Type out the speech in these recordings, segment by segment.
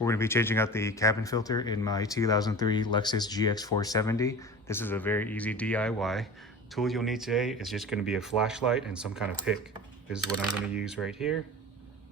We're going to be changing out the cabin filter in my 2003 Lexus GX470. This is a very easy DIY. Tool you'll need today is just going to be a flashlight and some kind of pick. This is what I'm going to use right here.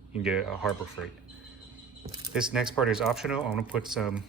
You can get it at Harbor Freight. This next part is optional. I'm going to put some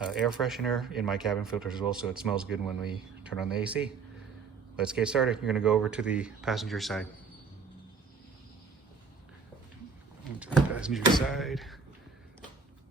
air freshener in my cabin filters as well, so it smells good when we turn on the AC. Let's get started. You're going to go over to the passenger side. To the passenger side.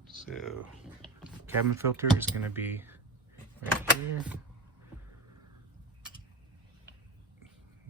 So, cabin filter is going to be right here.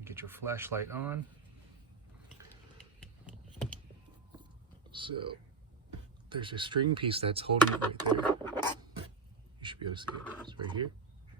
Get your flashlight on. So, there's a string piece that's holding it right there. You should be able to see it. It's right here.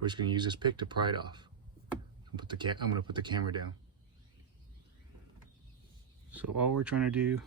We're just going to use this pick to pry it off. I'm going to put the camera down. So all we're trying to do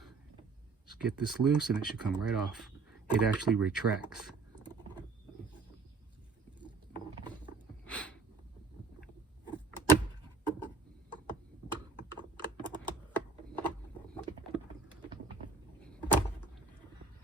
is get this loose and it should come right off. It actually retracts.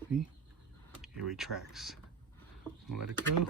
See? It retracts. So let it go.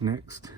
Next,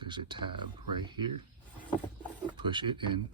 there's a tab right here. Push it in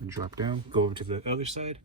and drop down. Go over to the other side,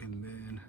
and then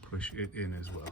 push it in as well.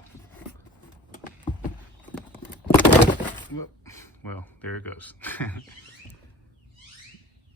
Well, there it goes.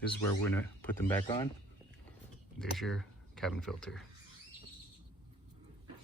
This is where we're gonna put them back on. There's your cabin filter.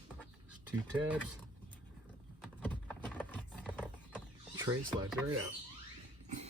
There's two tabs. Tray slides right out.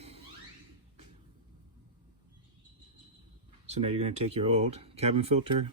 So now you're going to take your old cabin filter,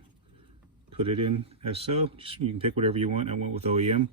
put it in as so. You can pick whatever you want. I went with OEM.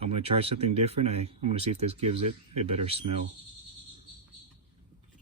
I'm going to try something different. I'm going to see if this gives it a better smell.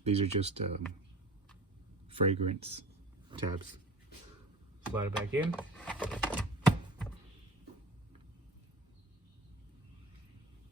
These are just fragrance tabs. Slide it back in.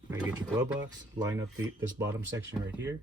Now you get your glove box, line up this bottom section right here.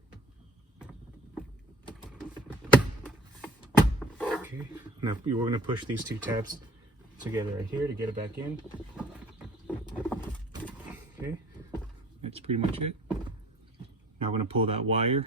Okay, now we're going to push these two tabs together right here to get it back in. Okay, that's pretty much it. Now we're going to pull that wire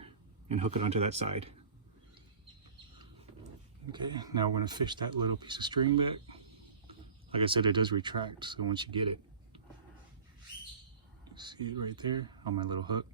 and hook it onto that side. Okay, now we're going to fish that little piece of string back. Like I said, it does retract, so once you get it, see it right there on my little hook.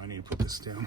I need to put this down.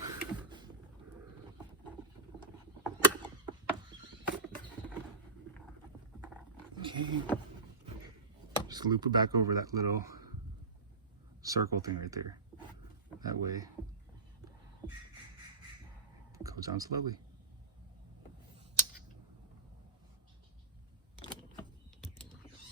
Okay, just loop it back over that little circle thing right there. That way it goes down slowly.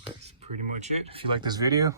That's pretty much it. If you like this video,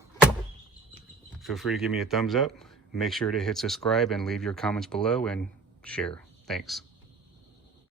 feel free to give me a thumbs up. Make sure to hit subscribe and leave your comments below and share. Thanks.